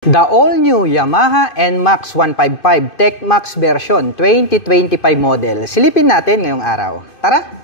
The all-new Yamaha NMAX 155 TechMax version 2025 model. Silipin natin ngayong araw. Tara!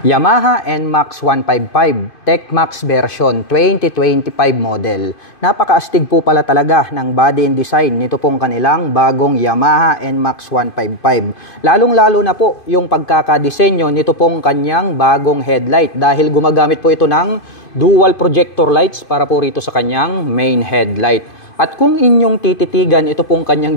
Yamaha NMAX 155 TechMax version 2025 model. Napakaastig po pala talaga ng body and design nito pong kanilang bagong Yamaha NMAX 155. Lalong-lalo na po yung pagkakadisenyo nito pong kanyang bagong headlight dahil gumagamit po ito ng dual projector lights para po rito sa kanyang main headlight. At kung inyong tititigan ito pong kanyang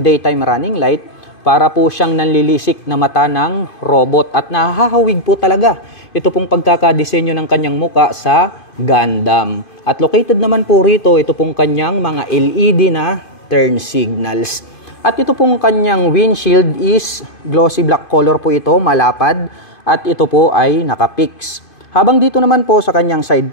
daytime running light, para po siyang nanlilisik na mata ng robot at nahahawig po talaga ito pong pagkakadisenyo ng kanyang muka sa Gundam. At located naman po rito ito pong kanyang mga LED na turn signals. At ito pong kanyang windshield is glossy black color po ito, malapad, at ito po ay naka-fix. Habang dito naman po sa kanyang side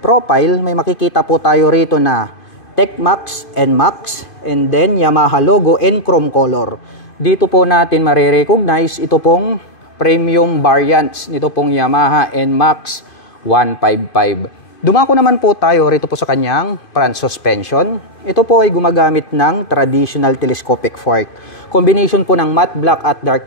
profile, may makikita po tayo rito na TechMax, NMAX, and then Yamaha logo and chrome color. Dito po natin marirecognize ito pong premium variants nito pong Yamaha NMAX 155. Dumako naman po tayo rito po sa kanyang front suspension. Ito po ay gumagamit ng traditional telescopic fork. Combination po ng matte black at dark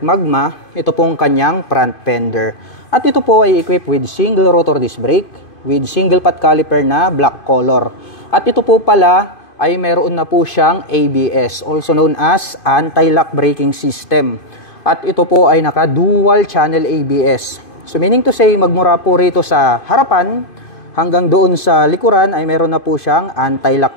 magma, ito pong kanyang front fender. At ito po ay equipped with single rotor disc brake with single pot caliper na black color. At ito po pala ay meron na po siyang ABS, also known as anti-lock braking system. At ito po ay naka-dual channel ABS. So meaning to say, magmura po rito sa harapan hanggang doon sa likuran ay meron na po siyang anti-lock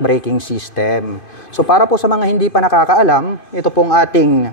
braking system. So para po sa mga hindi pa nakakaalam, ito pong ating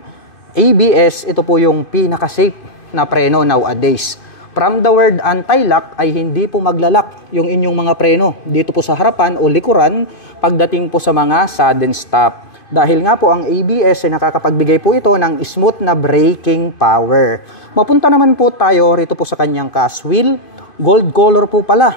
ABS, ito po yung pinaka-safe na preno nowadays. From the word anti-lock ay hindi po maglalak yung inyong mga preno dito po sa harapan o likuran pagdating po sa mga sudden stop. Dahil nga po ang ABS ay nakakapagbigay po ito ng smooth na braking power. Mapunta naman po tayo rito po sa kanyang cast wheel. Gold color po pala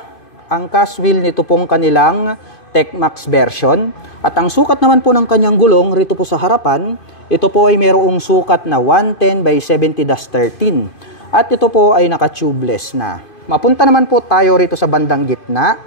ang cast wheel nito pong kanilang TechMax version. At ang sukat naman po ng kanyang gulong rito po sa harapan, ito po ay mayroong sukat na 110 by 70-13. At ito po ay naka-tubeless na. Mapunta naman po tayo rito sa bandang gitna.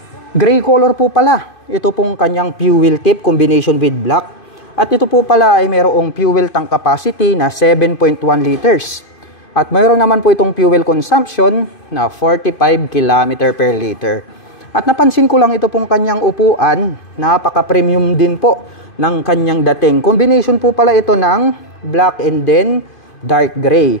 Gray color po pala. Ito pong kanyang fuel tip combination with black. At ito po pala ay mayroong fuel tank capacity na 7.1 liters. At mayroon naman po itong fuel consumption na 45 km per liter. At napansin ko lang ito pong kanyang upuan. Napaka-premium din po ng kanyang dating. Combination po pala ito ng black and then dark gray.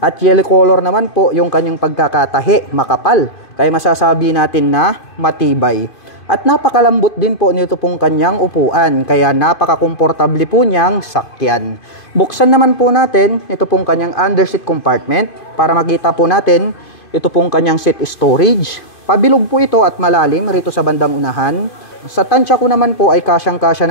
At yellow color naman po yung kanyang pagkakatahi, makapal. Kaya masasabi natin na matibay. At napakalambot din po nito pong kanyang upuan. Kaya napaka-komportable po niyang sakyan. Buksan naman po natin ito pong kanyang underseat compartment para makita po natin ito pong kanyang seat storage. Pabilog po ito at malalim rito sa bandang unahan. Sa tansya ko naman po ay kasyang-kasya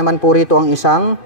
naman po rito ang isang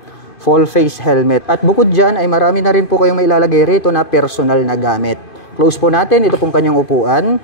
full face helmet. At bukod dyan ay marami na rin po kayong mailalagay rito na personal na gamit. Close po natin ito pong kanyang upuan.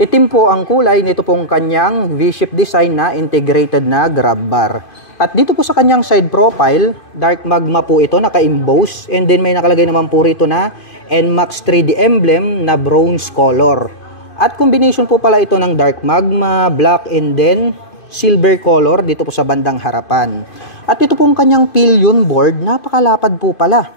Itim po ang kulay nito pong kanyang V-shape design na integrated na grab bar. At dito po sa kanyang side profile, dark magma po ito, naka-emboss. And then may nakalagay naman po rito na NMAX 3D emblem na bronze color. At combination po pala ito ng dark magma, black, and then silver color dito po sa bandang harapan. At ito pong kanyang pillion board, napakalapad po pala.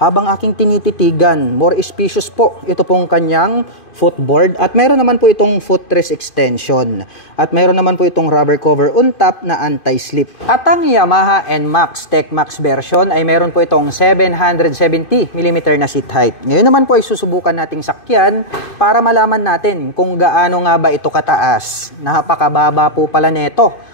Habang aking tinititigan, more spacious po ito pong kanyang footboard. At mayroon naman po itong footrest extension. At mayroon naman po itong rubber cover on top na anti-slip. At ang Yamaha NMAX TechMax version ay mayroon po itong 770mm na seat height. Ngayon naman po ay susubukan nating sakyan para malaman natin kung gaano nga ba ito kataas. Napakababa po pala neto.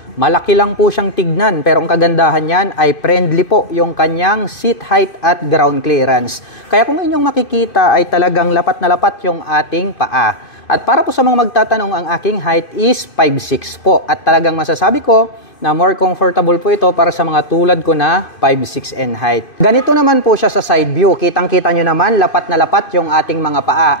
Malaki lang po siyang tignan pero ang kagandahan niyan ay friendly po yung kanyang seat height at ground clearance. Kaya kung inyong makikita ay talagang lapat na lapat yung ating paa. At para po sa mga magtatanong, ang aking height is 5'6" po. At talagang masasabi ko na more comfortable po ito para sa mga tulad ko na 5'6" in height. Ganito naman po siya sa side view. Kitang-kita nyo naman, lapat na lapat yung ating mga paa.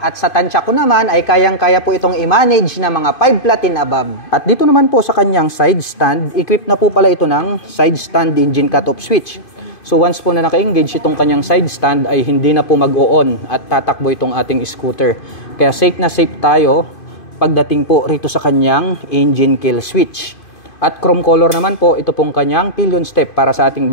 At sa tansya ko naman ay kayang-kaya po itong i-manage na mga 5 platin above. At dito naman po sa kanyang side stand, equipped na po pala ito ng side stand engine cut-off switch. So once po na naka-engage itong kanyang side stand ay hindi na po mag-o-on at tatakbo itong ating scooter. Kaya safe na safe tayo pagdating po rito sa kanyang engine kill switch. At chrome color naman po, ito pong kanyang pillion step para sa ating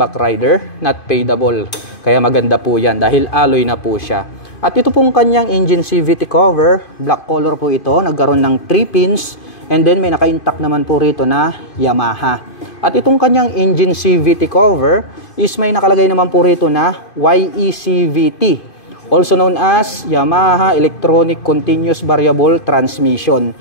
back rider, not fadable. Kaya maganda po yan dahil alloy na po siya. At ito pong kanyang engine CVT cover, black color po ito, nagkaroon ng 3 pins. And then may naka-intact naman po rito na Yamaha. At itong kanyang engine CVT cover is may nakalagay naman po rito na YECVT. Also known as Yamaha Electronic Continuous Variable Transmission.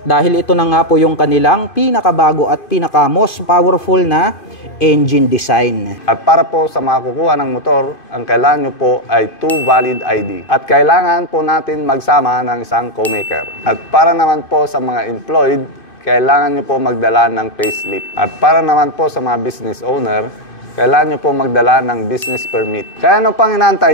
Dahil ito na nga po yung kanilang pinakabago at pinaka-most powerful na engine design. At para po sa mga kukuha ng motor, ang kailangan nyo po ay 2 valid ID. At kailangan po natin magsama ng isang co-maker. At para naman po sa mga employed, kailangan nyo po magdala ng payslip. At para naman po sa mga business owner, kailangan nyo po magdala ng business permit. Kaya ano pang inaantay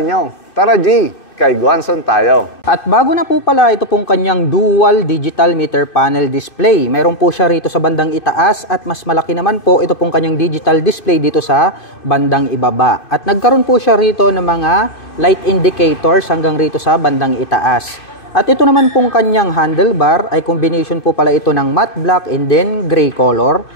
nyo? Tara G! Kay Guanson tayo. At bago na po pala ito pong kanyang dual digital meter panel display. Meron po siya rito sa bandang itaas at mas malaki naman po ito pong kanyang digital display dito sa bandang ibaba. At nagkaroon po siya rito ng mga light indicators hanggang rito sa bandang itaas. At ito naman pong kanyang handlebar ay combination po pala ito ng matte black and then gray color.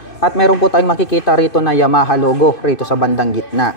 At meron po tayong makikita rito na Yamaha logo rito sa bandang gitna.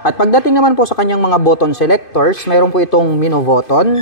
At pagdating naman po sa kanyang mga button selectors, mayroon po itong menu button,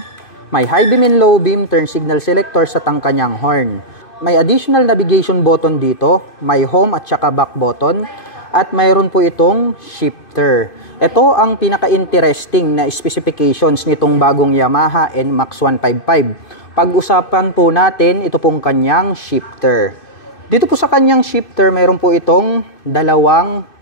may high beam and low beam turn signal selectors at ang kanyang horn. May additional navigation button dito, may home at saka back button, at mayroon po itong shifter. Ito ang pinaka-interesting na specifications nitong bagong Yamaha NMAX 155. Pag-usapan po natin ito pong kanyang shifter. Dito po sa kanyang shifter, mayroon po itong dalawang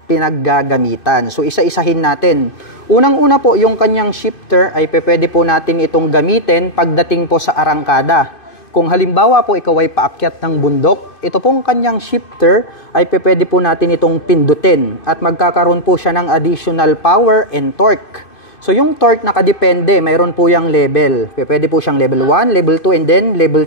pinaggagamitan. So isa-isahin natin. Unang-una po yung kanyang shifter ay pwede po natin itong gamitin pagdating po sa arangkada. Kung halimbawa po ikaw ay paakyat ng bundok, ito pong kanyang shifter ay pwede po natin itong pindutin at magkakaroon po siya ng additional power and torque. So yung torque nakadepende, mayroon po yung level. Pwede po siyang level 1, level 2 and then level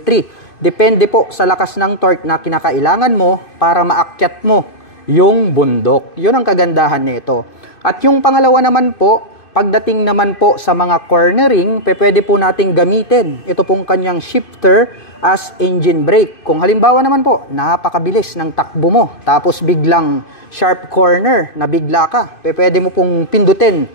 3. Depende po sa lakas ng torque na kinakailangan mo para maakyat mo yung bundok. Yun ang kagandahan nito. At yung pangalawa naman po, pagdating naman po sa mga cornering, pwede po nating gamitin ito pong kanyang shifter as engine brake. Kung halimbawa naman po, napakabilis ng takbo mo, tapos biglang sharp corner na bigla ka, pwede mo pong pindutin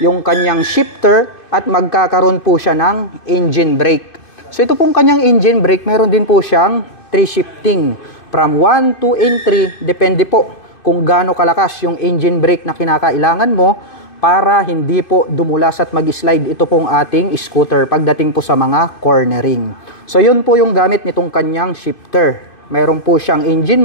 yung kanyang shifter at magkakaroon po siya ng engine brake. So ito pong kanyang engine brake, meron din po siyang 3 shifting. From 1, 2, and 3, depende po kung gaano kalakas yung engine brake na kinakailangan mo para hindi po dumulas at mag-slide ito pong ating scooter pagdating po sa mga cornering. So yun po yung gamit nitong kanyang shifter. Mayroon po siyang engine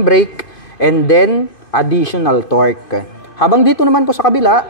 brake and then additional torque. Habang dito naman po sa kabila,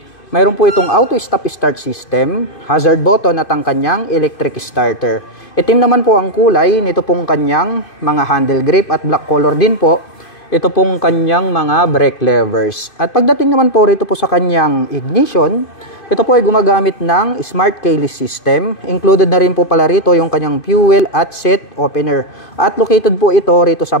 mayroon po itong auto stop start system, hazard button at ang kanyang electric starter. Itim naman po ang kulay nito pong kanyang mga handle grip at black color din po ito pong kanyang mga brake levers. At pagdating naman po rito po sa kanyang ignition, ito po ay gumagamit ng smart keyless system. Included na rin po pala rito yung kanyang fuel at seat opener. At located po ito rito sa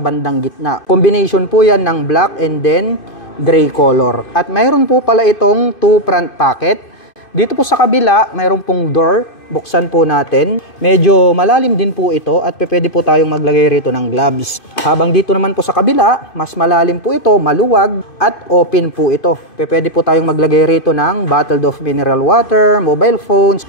bandang gitna. Combination po yan ng black and then gray color. At mayroon po pala itong 2 front pocket. Dito po sa kabila, mayroon pong door. Buksan po natin. Medyo malalim din po ito at pwede po tayong maglagay rito ng gloves. Habang dito naman po sa kabila, mas malalim po ito, maluwag at open po ito. Pwede po tayong maglagay rito ng bottled of mineral water, mobile phones,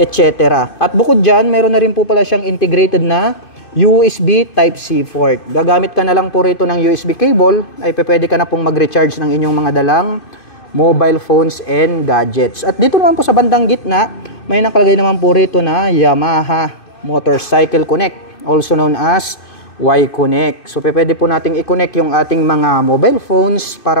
etc. At bukod dyan, mayroon na rin po pala siyang integrated na USB Type-C port. Gagamit ka na lang po rito ng USB cable, ay pwede ka na pong mag-recharge ng inyong mga dalang mobile phones and gadgets. At dito naman po sa bandang gitna, may nakalagay naman po rito na Yamaha Motorcycle Connect, also known as Y-Connect. So pwede po nating i-connect yung ating mga mobile phones para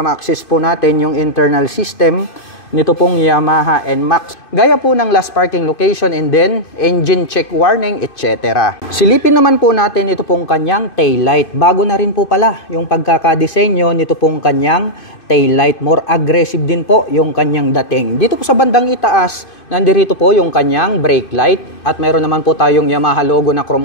ma-access po natin yung internal system nito pong Yamaha NMAX Gaya po ng last parking location and then engine check warning, etc. Silipin naman po natin ito pong kanyang taillight. Bago na rin po pala yung pagkakadesenyo nito pong kanyang taillight. More aggressive din po yung kanyang dating. Dito po sa bandang itaas, nandirito po yung kanyang brake light. At mayroon naman po tayong Yamaha logo na chrome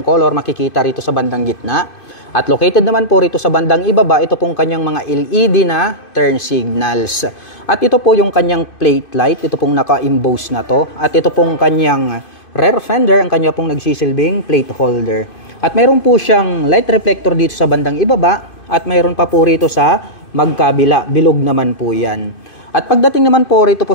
color makikita rito sa bandang gitna. At located naman po rito sa bandang ibaba, ito pong kanyang mga LED na turn signals. At ito po yung kanyang plate light, ito pong naka-emboss na to. At ito pong kanyang rear fender, ang kanya pong nagsisilbing plate holder. At mayroon po siyang light reflector dito sa bandang ibaba. At mayroon pa po rito sa magkabila, bilog naman po yan. At pagdating naman po rito po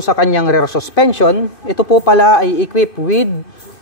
sa kanyang rear suspension, ito po pala ay equipped with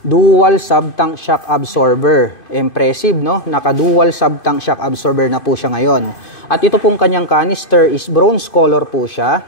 dual sub-tank shock absorber. Impressive, no? Naka-dual sub-tank shock absorber na po siya ngayon. At ito pong kanyang canister is bronze color po siya.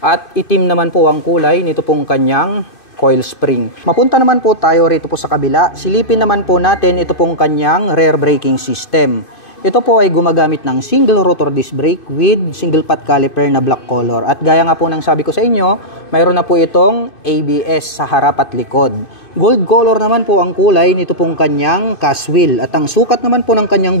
At itim naman po ang kulay nito pong kanyang coil spring. Mapunta naman po tayo rito po sa kabila. Silipin naman po natin ito pong kanyang rear braking system. Ito po ay gumagamit ng single rotor disc brake with single pot caliper na black color. At gaya nga po ng sabi ko sa inyo, mayroon na po itong ABS sa harap at likod. Gold color naman po ang kulay nito pong kanyang cast wheel. At ang sukat naman po ng kanyang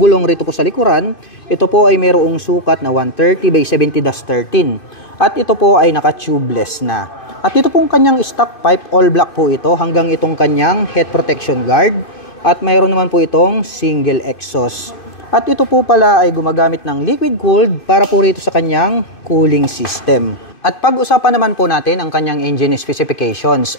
gulong rito po sa likuran, ito po ay mayroong sukat na 130 by 70-13. At ito po ay naka-tubeless na. At ito pong kanyang stock pipe, all black po ito hanggang itong kanyang head protection guard. At mayroon naman po itong single exhaust. At ito po pala ay gumagamit ng liquid cooled para po rito sa kanyang cooling system. At pag-usapan naman po natin ang kanyang engine specifications.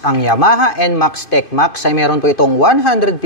Ang Yamaha NMAX TechMax ay meron po itong 155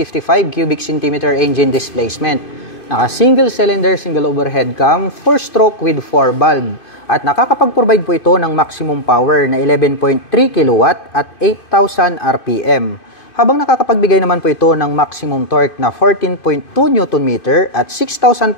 cubic centimeter engine displacement. Naka single cylinder, single overhead cam, 4-stroke with 4 valve. At nakakapag-provide po ito ng maximum power na 11.3 kW at 8,000 RPM. Habang nakakapagbigay naman po ito ng maximum torque na 14.2 Nm at 6,500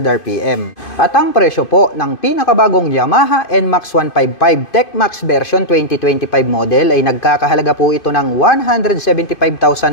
RPM. At ang presyo po ng pinakabagong Yamaha NMAX 155 TechMax version 2025 model ay nagkakahalaga po ito ng 175,900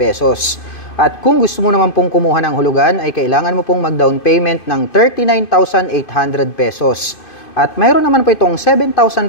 pesos. At kung gusto mo naman pong kumuha ng hulugan ay kailangan mo pong mag-down payment ng 39,800 pesos. At mayroon naman po itong 7,501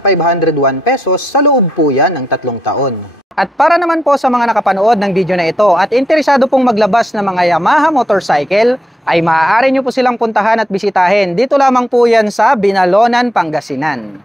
pesos sa loob po yan ng 3 taon. At para naman po sa mga nakapanood ng video na ito at interesado pong maglabas ng mga Yamaha motorcycle, ay maaari nyo po silang puntahan at bisitahin. Dito lamang po yan sa Binalonan, Pangasinan.